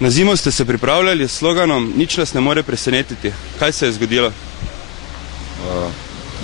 Na zimo ste se pripravljali s sloganom Nič nas ne more presenetiti. Kaj se je zgodilo?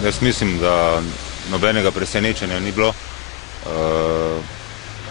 Jaz mislim, da nobenega presenečenja ni bilo.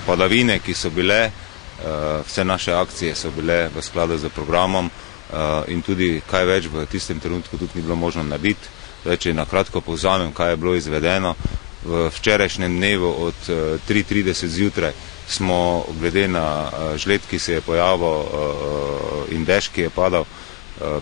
Padavine, ki so bile, vse naše akcije so bile v skladu z programom in tudi kaj več v tistem trenutku tudi ni bilo možno narediti. Zdaj, če na kratko povzamem, kaj je bilo izvedeno. V včerajšnjem dnevu od 3:30 zjutraj smo glede na žled, ki se je pojavil in dež, ki je padal,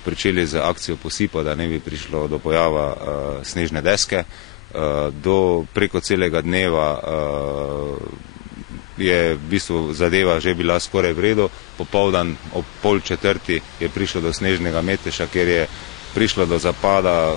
pričeli z akcijo posipa, da ne bi prišlo do pojava snežne deske. Do preko celega dneva je v bistvu zadeva že bila skoraj v redu. Popoldan ob 3:30 je prišlo do snežnega meteža, kjer je prišlo do zapada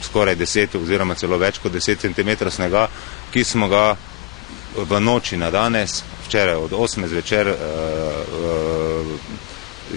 skoraj 10 oziroma celo več kot 10 cm snega, ki smo ga v noči na danes, včeraj od 8 zvečer,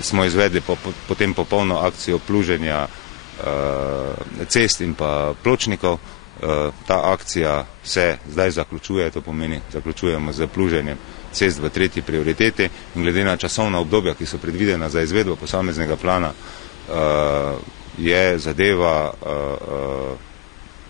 smo izvedli potem popolno akcijo pluženja cest in pa pločnikov. Ta akcija se zdaj zaključuje, to pomeni, zaključujemo z pluženjem cest v 3. prioriteti in glede na časovna obdobja, ki so predvidena za izvedbo posameznega plana, je zadeva,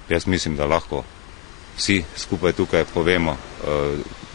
jaz mislim, da lahko vsi skupaj tukaj povemo,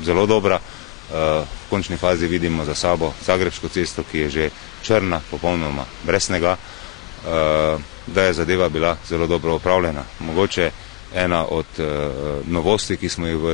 zelo dobra. V končni fazi vidimo za sabo Zagrebško cesto, ki je že črna, popolnoma brez snega, da je zadeva bila zelo dobro opravljena. Mogoče ena od novosti, ki smo jih v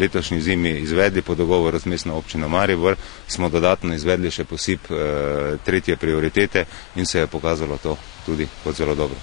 letošnji zimi izvedli po dogovoru z mestno občino Maribor, smo dodatno izvedli še posip 3. prioritete in se je pokazalo to tudi kot zelo dobro.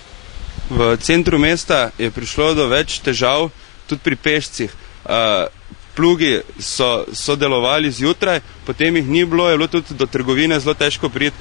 V centru mesta je prišlo do več težav, tudi pri pešcih. Plugi so delovali zjutraj, potem jih ni bilo, je bilo tudi do trgovine zelo težko priti.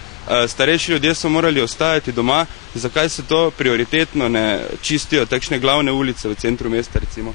Starejši ljudje so morali ostajati doma. Zakaj se to prioritetno ne čistijo takšne glavne ulice v centru mesta, recimo?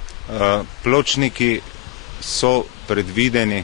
Pločniki so predvideni,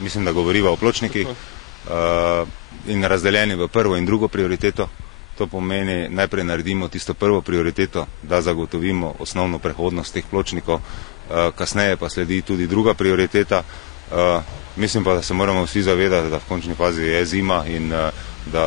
mislim, da govoriva o pločnikih, in razdeljeni v prvo in drugo prioriteto. To pomeni, najprej naredimo tisto prvo prioriteto, da zagotovimo osnovno prehodnost teh pločnikov, kasneje pa sledi tudi druga prioriteta. Mislim pa, da se moramo vsi zavedati, da v končni fazi je zima in da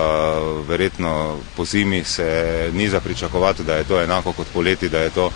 verjetno po zimi se ni za pričakovati, da je to enako kot poleti, da je to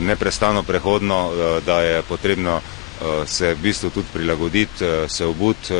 neprestano prehodno, da je potrebno se v bistvu tudi prilagoditi, se obuti,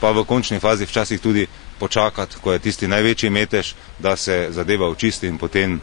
pa v končni fazi včasih tudi počakati, ko je tisti največji metež, da se zadeva očisti in potem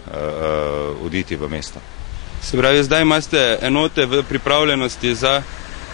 oditi v mesto. Se pravi, zdaj imate enote v pripravljenosti za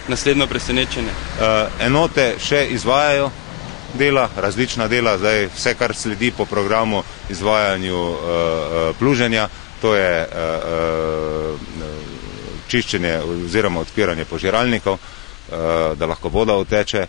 naslednjo presenečenje? Enote še izvajajo dela, različna dela, zdaj vse, kar sledi po programu izvajanju pluženja, to je čiščenje oziroma odpiranje požiralnikov, da lahko voda uteče,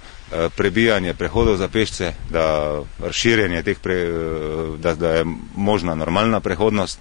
prebijanje prehodov za pešce, da razširjanje teh, da je možna normalna prehodnost,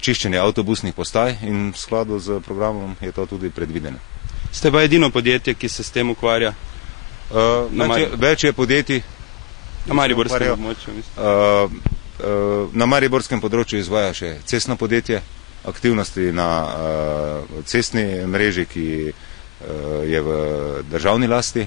čiščenje avtobusnih postaj in v skladu z programom je to tudi predvideno. Ste pa edino podjetje, ki se s tem ukvarja? Več je podjetij. Na mariborskem območju, mislim. Na mariborskem področju izvaja še cestno podjetje, aktivnosti na cestni mreži, ki je v državni lasti.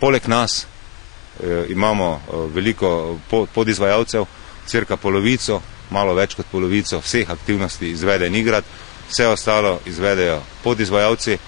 Poleg nas imamo veliko podizvajalcev, cirka polovico, malo več kot polovico vseh aktivnosti izvede Nigrad, vse ostalo izvedejo podizvajalci,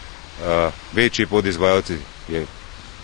večji podizvajalci je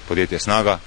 podjetje Snaga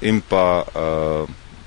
in pa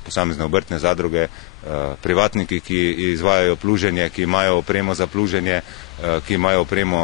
posamezne obrtne zadruge, privatniki, ki izvajajo pluženje, ki imajo opremo za pluženje, ki imajo opremo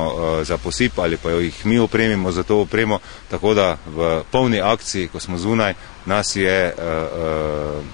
za posip ali pa jih mi opremimo za to opremo, tako da v polni akciji, ko smo zunaj, nas je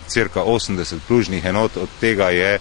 cirka 80 plužnih enot, od tega je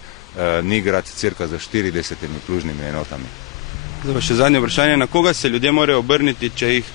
Nigrad cirka za 40 plužnimi enotami. Zdaj pa še zadnje vprašanje, na koga se ljudje morajo obrniti, če jih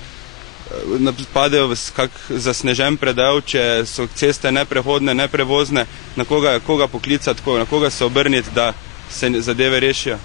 padejo v kak zasnežen predel, če so ceste neprehodne, neprevozne, na koga poklicati, na koga se obrniti, da se zadeve rešijo?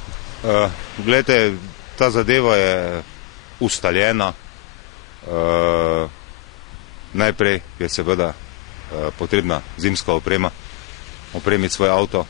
Glejte, ta zadeva je ustaljena. Najprej je seveda potrebna zimska oprema, opremiti svoj avto.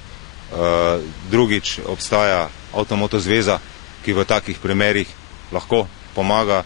Drugič obstaja Avtomoto zveza, ki v takih primerih lahko pomaga.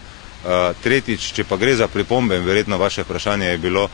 Tretjič, če pa gre za pripombe, in verjetno vaše vprašanje je bilo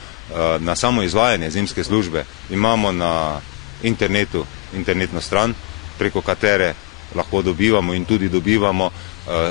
na samo izvajanje zimske službe, imamo na internetu internetno stran, preko katere lahko dobivamo in tudi dobivamo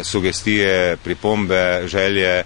sugestije, pripombe, želje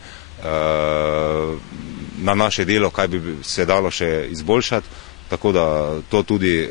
na naše delo, kaj bi se dalo še izboljšati. Tako da to tudi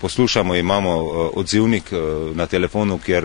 poslušamo, imamo odzivnik na telefonu, kjer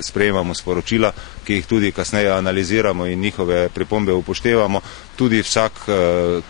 sprejemamo sporočila, ki jih tudi kasneje analiziramo in njihove pripombe upoštevamo. Tudi vsak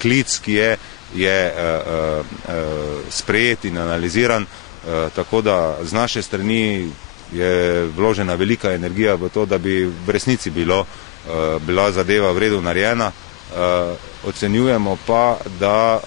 klic, ki je sprejet in analiziran, tako da z naše strani je vložena velika energija v to, da bi v resnici bila zadeva v redu narejena. Ocenjujemo pa, da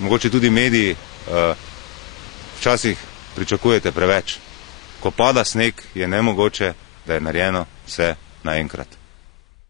mogoče tudi mediji včasih pričakujete preveč. Ko pada sneg, je nemogoče, da je narejeno vse naenkrat.